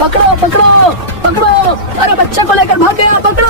पकड़ो पकड़ो पकड़ो, अरे बच्चे को लेकर भाग गया, पकड़ो।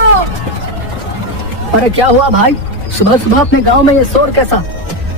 अरे क्या हुआ भाई, सुबह सुबह अपने गांव में ये शोर कैसा?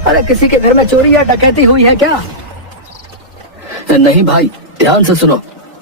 अरे किसी के घर में चोरी या डकैती हुई है क्या? नहीं भाई, ध्यान से सुनो,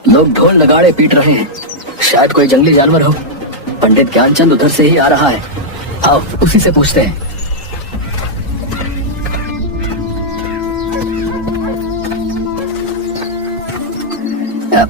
लोग ढोल नगाड़े पीट रहे हैं, शायद कोई जंगली जानवर हो। पंडित ज्ञानचंद उधर से ही आ रहा है, आओ उसी से पूछते हैं।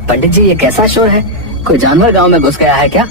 पंडित जी, ये कैसा शोर है? कोई जानवर गांव में घुस गया है क्या?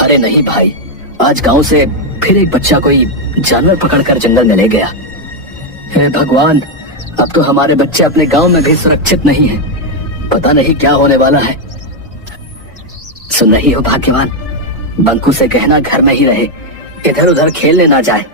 अरे नहीं भाई, आज गांव से फिर एक बच्चा कोई जानवर पकड़कर जंगल में ले गया। हे भगवान, अब तो हमारे बच्चे अपने गांव में भी सुरक्षित नहीं हैं। पता नहीं क्या होने वाला है। सुन रही हो भाग्यवान, बंकू से कहना घर में ही रहे, इधर उधर खेलने ना जाए।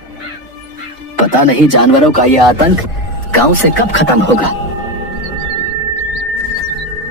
पता नहीं जानवरों का यह आतंक गांव से कब खत्म होगा।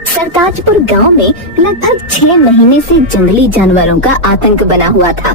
सरताजपुर गांव में लगभग 6 महीने से जंगली जानवरों का आतंक बना हुआ था।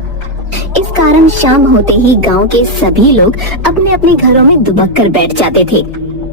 इस कारण शाम होते ही गांव के सभी लोग अपने अपने घरों में दुबक कर बैठ जाते थे।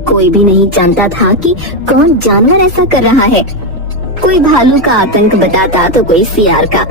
कोई भी नहीं जानता था कि कौन जानवर ऐसा कर रहा है। कोई भालू का आतंक बताता तो कोई सियार का,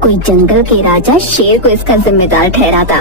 कोई जंगल के राजा शेर को इसका जिम्मेदार ठहराता।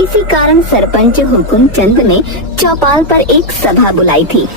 इसी कारण सरपंच हुकुम चंद ने चौपाल पर एक सभा बुलाई थी।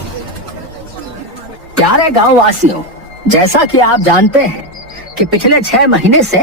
प्यारे गांव वासियों, जैसा कि आप जानते हैं कि पिछले 6 महीने से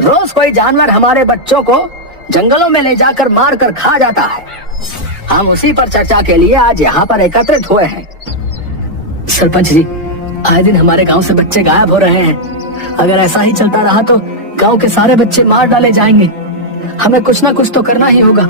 रोज कोई जानवर हमारे बच्चों को जंगलों में ले जाकर मार कर खा जाता है। हम उसी पर चर्चा के लिए आज यहाँ पर एकत्रित हुए हैं। सरपंच जी, आए दिन हमारे गांव से बच्चे गायब हो रहे हैं। अगर ऐसा ही चलता रहा तो गांव के सारे बच्चे मार डाले जाएंगे। हमें कुछ ना कुछ तो करना ही होगा।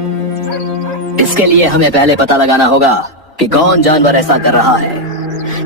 इसके लिए हमें पहले पता लगाना होगा कि कौन जानवर ऐसा कर रहा है,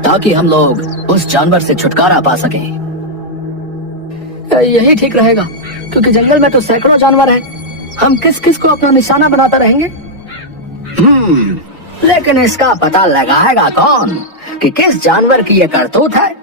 ताकि हम लोग उस जानवर से छुटकारा पा सके। यही ठीक रहेगा, क्योंकि जंगल में तो सैकड़ों जानवर हैं। हम किस किस को अपना निशाना बनाता रहेंगे? लेकिन इसका पता लगाएगा कौन कि किस जानवर की ये करतूत है?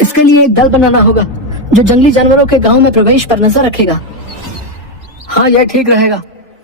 इसके लिए एक दल बनाना होगा जो जंगली जानवरों के गांव में प्रवेश पर नजर रखेगा। हाँ, यह ठीक रहेगा।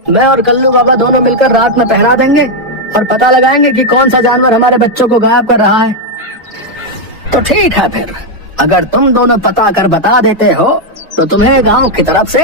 मैं और कल्लू बाबा दोनों मिलकर रात में पहरा देंगे और पता लगाएंगे कि कौन सा जानवर हमारे बच्चों को गायब कर रहा है। तो ठीक है, फिर अगर तुम दोनों पता कर बता देते हो तो तुम्हें गांव की तरफ से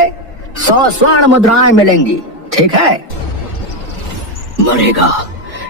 100 स्वर्ण मुद्राएं मिलेंगी, ठीक है? मरेगा,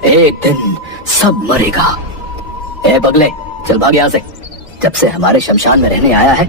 एक दिन सब मरेगा। ए बगले, चल भाग यहाँ से। जब से हमारे शमशान में रहने आया है,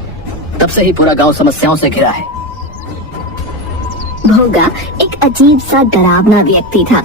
तब से ही पूरा गांव समस्याओं से घिरा है। भोगा एक अजीब सा डरावना व्यक्ति था,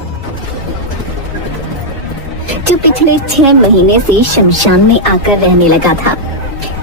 जो पिछले 6 महीने से शमशान में आकर रहने लगा था।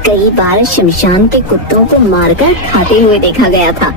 कई बार शमशान के कुत्तों को मारकर खाते हुए देखा गया था।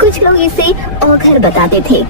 कुछ लोग इसे औघर बताते थे।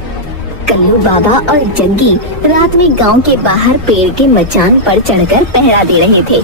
कल्लू बाबा और जग्गी रात में गांव के बाहर पेड़ के मचान पर चढ़कर पहरा दे रहे थे।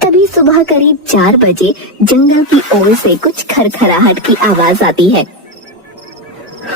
तभी सुबह करीब 4 बजे जंगल की ओर से कुछ खरखराहट की आवाज आती है।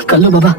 कल्लू बाबा,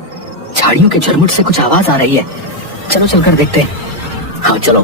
झाड़ियों के झुरमुट से कुछ आवाज आ रही है। चलो चलकर देखते हैं। हाँ चलो,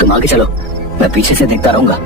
तुम आगे चलो, मैं पीछे से देखता रहूंगा,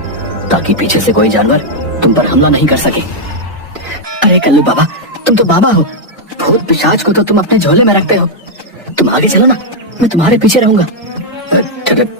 ताकि पीछे से कोई जानवर तुम पर हमला नहीं कर सके। अरे कल्लू बाबा, तुम तो बाबा हो, भूत पिशाच को तो तुम अपने झोले में रखते हो। तुम आगे चलो ना, मैं तुम्हारे पीछे रहूंगा।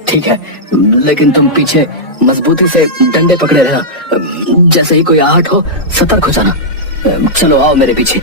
ठीक है, लेकिन तुम पीछे मजबूती से डंडे पकड़े रहना। जैसे ही कोई आहट हो सतर्क हो जाना। चलो आओ मेरे पीछे।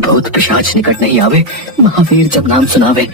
भूत पिशाच निकट नहीं आवे, महावीर जब नाम सुनावे।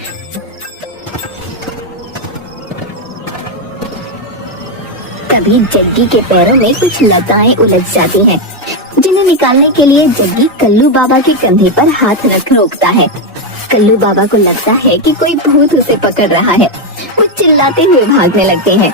तभी जग्गी के पैरों में कुछ लताएं उलझ जाती हैं, जिन्हें निकालने के लिए जग्गी कल्लू बाबा के कंधे पर हाथ रख रोकता है। कल्लू बाबा को लगता है कि कोई भूत उसे पकड़ रहा है। वो चिल्लाते हुए भागने लगते हैं।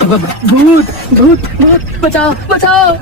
भूत भूत भूत, बचाओ बचाओ।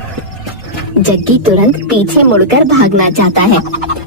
जग्गी तुरंत पीछे मुड़कर भागना चाहता है।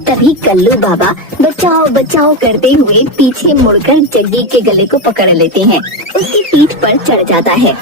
तभी कल्लू बाबा बचाओ बचाओ करते हुए पीछे मुड़कर जग्गी के गले को पकड़ लेते हैं। उसकी पीठ पर चढ़ जाता है।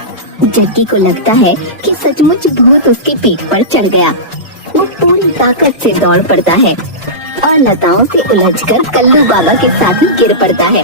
जग्गी को लगता है कि सचमुच भूत उसकी पीठ पर चढ़ गया। वो पूरी ताकत से दौड़ पड़ता है और लताओं से उलझकर कल्लू बाबा के साथ ही गिर पड़ता है।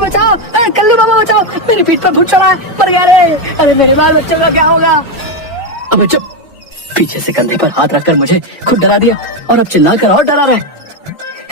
बचाओ, कल्लू बाबा बचाओ, मेरी पीठ पर भूत चढ़ा है, मर गया रे। अरे मेरे बाल बच्चों का क्या होगा? अबे चुप, पीछे से कंधे पर हाथ रखकर मुझे खुद डरा दिया और अब चिल्लाकर और डरा रहे।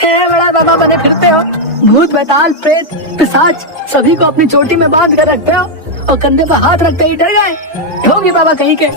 बड़ा बाबा बने फिरते हो, भूत बैताल प्रेत पिशाच सभी को अपनी चोटी में बांध कर रखते हो और कंधे पर हाथ रखते ही डर गए होंगे बाबा कहीं के।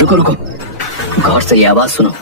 रुको रुको, गौर से ये आवाज सुनो,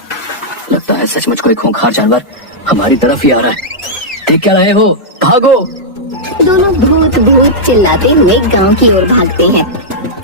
लगता है सचमुच कोई खूंखार जानवर हमारी तरफ ही आ रहा है। देख क्या रहे हो, भागो। दोनों भूत भूत चिल्लाते हुए गांव की ओर भागते हैं।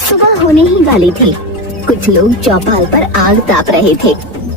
सुबह होने ही वाली थी। कुछ लोग चौपाल पर आग ताप रहे थे।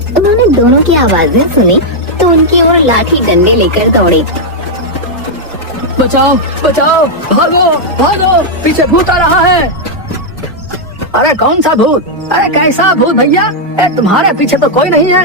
उन्होंने दोनों की आवाजें सुनी तो उनकी ओर लाठी डंडे लेकर दौड़े। बचाओ बचाओ, भागो भागो, पीछे भूत आ रहा है। अरे कौन सा भूत, अरे कैसा भूत भैया, तुम्हारे पीछे तो कोई नहीं है।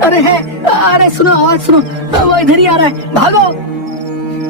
अरे है, अरे सुनो आवाज सुनो, वो इधर ही आ रहा है, भागो।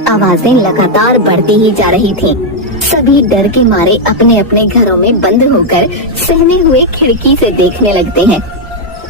आवाजें लगातार बढ़ती ही जा रही थी। सभी डर के मारे अपने अपने घरों में बंद होकर सहमे हुए खिड़की से देखने लगते हैं।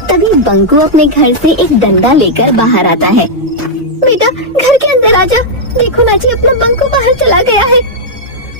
तभी बंकू अपने घर से एक डंडा लेकर बाहर आता है। बेटा घर के अंदर आजा, देखो ना जी अपना बंकू बाहर चला गया है।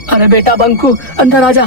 अरे बेटा बंकू अंदर आजा,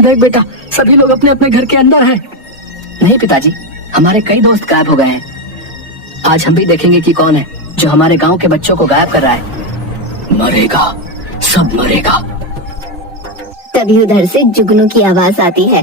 देख बेटा सभी लोग अपने अपने घर के अंदर हैं। नहीं पिताजी, हमारे कई दोस्त गायब हो गए हैं। आज हम भी देखेंगे कि कौन है जो हमारे गांव के बच्चों को गायब कर रहा है। मरेगा, सब मरेगा। तभी उधर से जुगनू की आवाज आती है।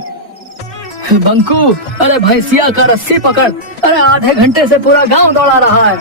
बंकू, अरे भैंसिया का रस्सी पकड़, अरे आधे घंटे से पूरा गांव दौड़ा रहा है।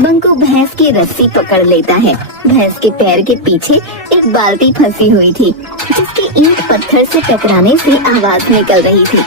बंकू भैंस की रस्सी पकड़ लेता है। भैंस के पैर के पीछे एक बाल्टी फंसी हुई थी, जिसकी ईंट पत्थर से टकराने से आवाज निकल रही थी।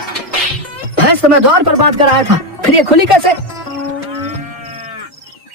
भैंस तो मैं द्वार पर बांध कर आया था, फिर ये खुली कैसे?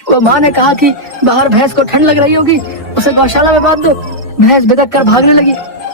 वो माँ ने कहा कि बाहर भैंस को ठंड लग रही होगी, उसे गौशाला में बांध दो। भैंस बिदक कर भागने लगी,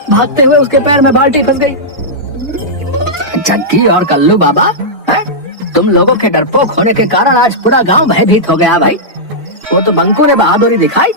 भागते हुए उसके पैर में बाल्टी फंस गई। जग्गी और कल्लू बाबा, है? तुम लोगों के डरपोक होने के कारण आज पूरा गांव भयभीत हो गया भाई। वो तो बंकू ने बहादुरी दिखाई,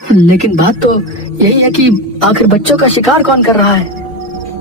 लेकिन बात तो यही है कि आखिर बच्चों का शिकार कौन कर रहा है?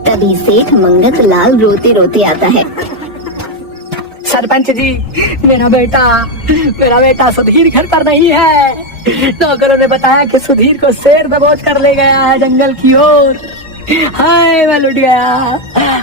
तभी सेठ मंगत लाल रोते रोते आता है। सरपंच जी, मेरा बेटा सुधीर घर पर नहीं है। नौकरों ने बताया कि सुधीर को शेर दबोच कर ले गया है जंगल की ओर। हाय मैं लुट गया,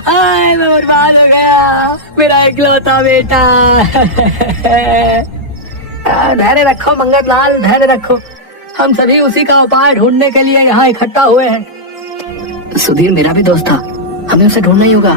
हाय मैं बर्बाद हो गया, मेरा इकलौता बेटा। धैर्य रखो मंगत लाल, धैर्य रखो, हम सभी उसी का उपाय ढूंढने के लिए यहाँ इकट्ठा हुए हैं। सुधीर मेरा भी दोस्त था, हमें उसे ढूंढना ही होगा।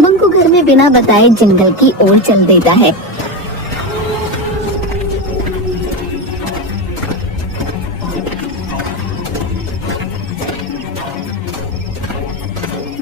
बंकू घर में बिना बताए जंगल की ओर चल देता है।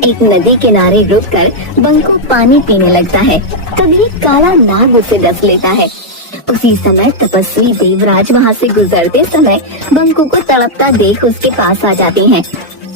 एक नदी किनारे रुककर बंकू पानी पीने लगता है। तभी काला नाग उसे डस लेता है। उसी समय तपस्वी देवराज वहाँ से गुजरते समय बंकू को तड़पता देख उसके पास आ जाते हैं।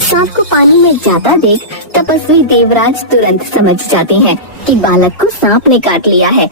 सांप को पानी में जाता देख तपस्वी देवराज तुरंत समझ जाते हैं कि बालक को सांप ने काट लिया है।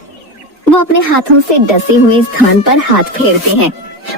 वो अपने हाथों से डसे हुए स्थान पर हाथ फेरते हैं।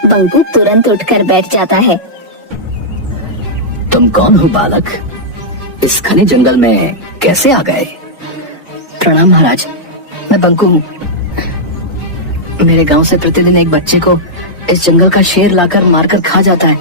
बंकू तुरंत उठकर बैठ जाता है। तुम कौन हो बालक? इस घने जंगल में कैसे आ गए? प्रणाम महाराज, मैं बंकू हूँ। मेरे गांव से प्रतिदिन एक बच्चे को इस जंगल का शेर लाकर मारकर खा जाता है,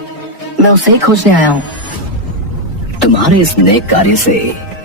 मैं उसे ही खोजने आया हूँ। तुम्हारे इस नेक कार्य से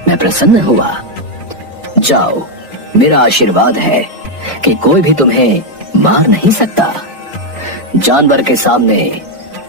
मैं प्रसन्न हुआ। जाओ, मेरा आशीर्वाद है कि कोई भी तुम्हें मार नहीं सकता। जानवर के सामने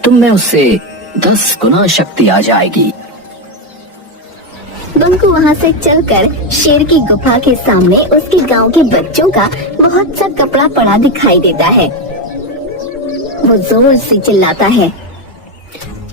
तुम में उससे 10 गुना शक्ति आ जाएगी। बंकू वहाँ से चलकर शेर की गुफा के सामने उसके गांव के बच्चों का बहुत सा कपड़ा पड़ा दिखाई देता है। वो जोर से चिल्लाता है,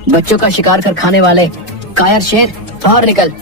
बच्चों का शिकार कर खाने वाले कायर शेर, बाहर निकल।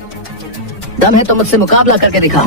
दम है तो मुझसे मुकाबला करके दिखा।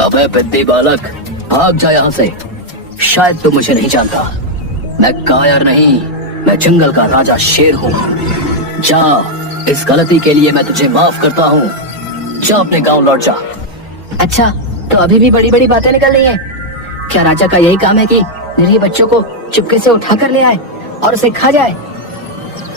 अबे पिद्दी बालक, भाग जा यहाँ से। शायद तू मुझे नहीं जानता, मैं कायर नहीं, मैं जंगल का राजा शेर हूँ। जा, इस गलती के लिए मैं तुझे माफ करता हूँ। जा अपने गांव लौट जा। अच्छा, तो अभी भी बड़ी बड़ी बातें निकल रही हैं। क्या राजा का यही काम है कि निरीह बच्चों को चुपके से उठा कर ले आए और उसे खा जाए?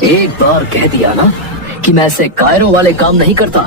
एक बार कह दिया ना कि मैं ऐसे कायरों वाले काम नहीं करता।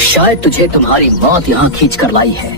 शायद तुझे तुम्हारी मौत यहाँ खींच कर लाई है।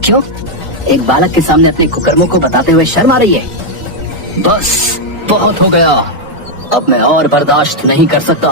क्यों? एक बालक के सामने अपने कुकर्मों को बताते हुए शर्म आ रही है? बस बहुत हो गया, अब मैं और बर्दाश्त नहीं कर सकता।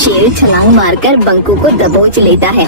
शेर छलांग मारकर बंकू को दबोच लेता है।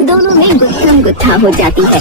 दोनों में गुत्थम गुत्था हो जाती है,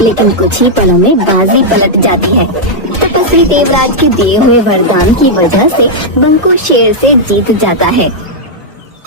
लेकिन कुछ ही पलों में बाजी पलट जाती है। तपस्वी देवराज के दिए हुए वरदान की वजह से बंकू शेर से जीत जाता है।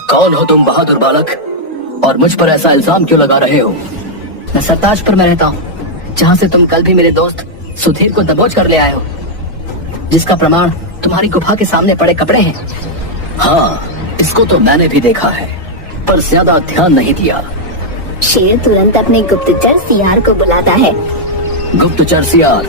कौन हो तुम बहादुर बालक, और मुझ पर ऐसा इल्जाम क्यों लगा रहे हो? मैं सरताजपुर में रहता हूँ, जहाँ से तुम कल भी मेरे दोस्त सुधीर को दबोच कर ले आए हो, जिसका प्रमाण तुम्हारी गुफा के सामने पड़े कपड़े हैं। हाँ, इसको तो मैंने भी देखा है, पर ज्यादा ध्यान नहीं दिया। शेर तुरंत अपने गुप्तचर सियार को बुलाता है। गुप्तचर सियार,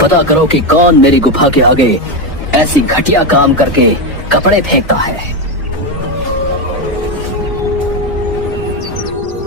पता करो कि कौन मेरी गुफा के आगे ऐसी घटिया काम करके कपड़े फेंकता है।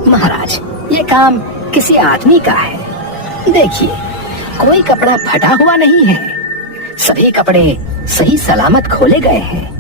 महाराज, ये काम किसी आदमी का है। देखिए, कोई कपड़ा फटा हुआ नहीं है, सभी कपड़े सही सलामत खोले गए हैं।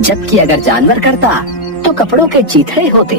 जबकि अगर जानवर करता तो कपड़ों के चीथड़े होते।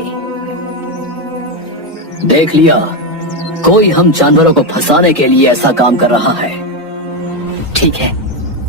देख लिया, कोई हम जानवरों को फंसाने के लिए ऐसा काम कर रहा है। ठीक है,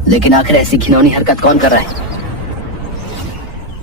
लेकिन आखिर ऐसी घिनौनी हरकत कौन कर रहा है?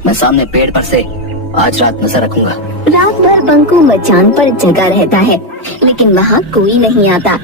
मैं सामने पेड़ पर से आज रात नजर रखूंगा। रात भर बंकू मचान पर जगा रहता है, लेकिन वहाँ कोई नहीं आता।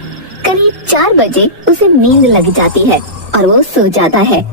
करीब 4 बजे उसे नींद लग जाती है और वो सो जाता है।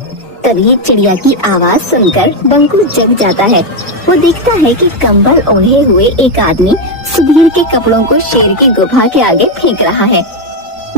तभी चिड़िया की आवाज सुनकर बंकू जग जाता है। वो देखता है कि कंबल ओढ़े हुए एक आदमी सुधीर के कपड़ों को शेर की गुफा के आगे फेंक रहा है।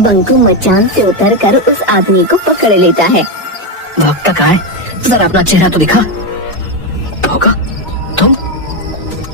बंकू मचान से उतरकर उस आदमी को पकड़ लेता है। वक्त तक आए, जरा अपना चेहरा तो दिखा। होगा तुम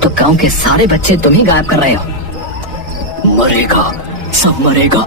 तो गांव के सारे बच्चे तुम ही गायब कर रहे हो। मरेगा, सब मरेगा।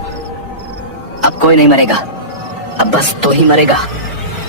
अब कोई नहीं मरेगा, अब बस तो ही मरेगा।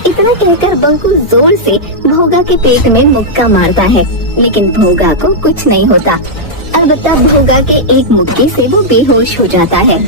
इतना कहकर बंकू जोर से भोगा के पेट में मुक्का मारता है, लेकिन भोगा को कुछ नहीं होता। अलबत्ता भोगा के एक मुक्के से वो बेहोश हो जाता है।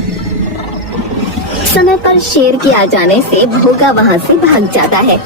समय पर शेर के आ जाने से भोगा वहाँ से भाग जाता है।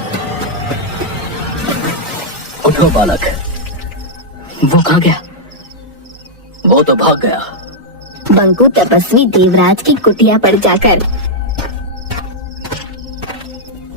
उठो बालक, वो कहाँ गया? वो तो भाग गया। बंकू तपस्वी देवराज की कुटिया पर जाकर,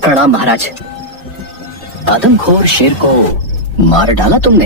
प्रणाम महाराज। आदमखोर शेर को मार डाला तुमने?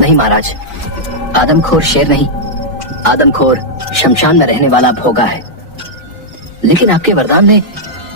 नहीं महाराज, आदमखोर शेर नहीं, आदमखोर शमशान में रहने वाला भोगा है। लेकिन आपके वरदान ने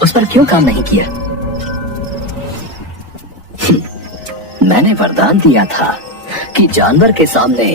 उस पर क्यों काम नहीं किया? मैंने वरदान दिया था कि जानवर के सामने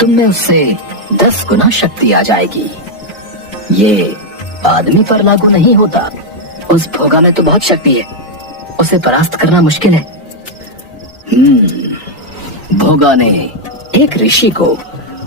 तुम में उससे 10 गुना शक्ति आ जाएगी। ये आदमी पर लागू नहीं होता। उस भोगा में तो बहुत शक्ति है, उसे परास्त करना मुश्किल है। भोगा ने एक ऋषि को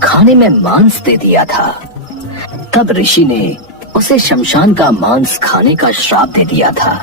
खाने में मांस दे दिया था। तब ऋषि ने उसे शमशान का मांस खाने का श्राप दे दिया था।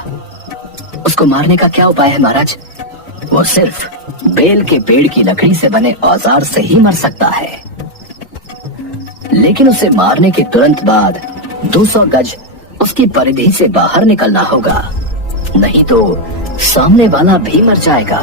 उसको मारने का क्या उपाय है महाराज? वो सिर्फ बेल के पेड़ की लकड़ी से बने औजार से ही मर सकता है। लेकिन उसे मारने के तुरंत बाद 200 गज उसकी परिधि से बाहर निकलना होगा, नहीं तो सामने वाला भी मर जाएगा।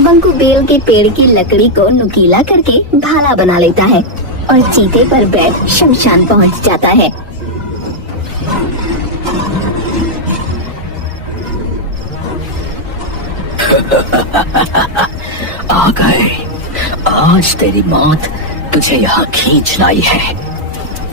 बंकू बेल के पेड़ की लकड़ी को नुकीला करके भाला बना लेता है और चीते पर बैठ शमशान पहुंच जाता है। आ गए, आज तेरी मौत तुझे यहाँ खींच लाई है।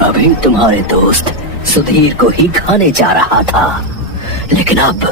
अभी तुम्हारे दोस्त सुधीर को ही खाने जा रहा था, लेकिन अब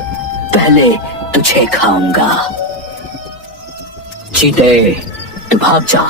पहले तुझे खाऊंगा। चीते, तू भाग जा,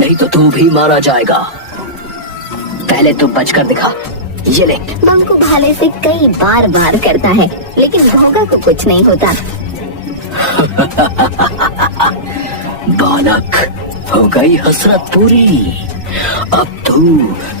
नहीं तो तू भी मारा जाएगा। पहले तू बचकर दिखा, ये ले। बंकू भाले से कई बार वार करता है, लेकिन भोगा को कुछ नहीं होता। बालक, हो गई हसरत पूरी, अब तू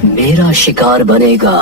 मेरा शिकार बनेगा।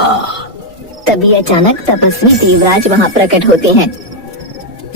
तभी अचानक तपस्वी देवराज वहाँ प्रकट होते हैं।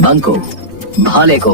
बंकू, भाले को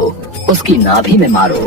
उसकी नाभि में मारो।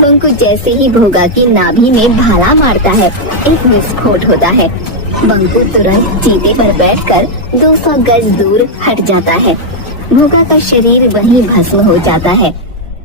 बंकू जैसे ही भोगा की नाभि में भाला मारता है, एक विस्फोट होता है। बंकू तुरंत चीते पर बैठकर 200 गज दूर हट जाता है। भोगा का शरीर वहीं भस्म हो जाता है।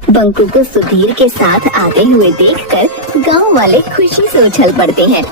बंकू को सुधीर के साथ आते हुए देखकर गांव वाले खुशी से उछल पड़ते हैं।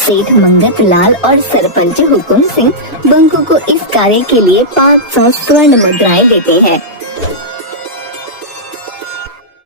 सेठ मंगत लाल और सरपंच हुकुम सिंह बंकू को इस कार्य के लिए 500 स्वर्ण मुद्राएं देते हैं।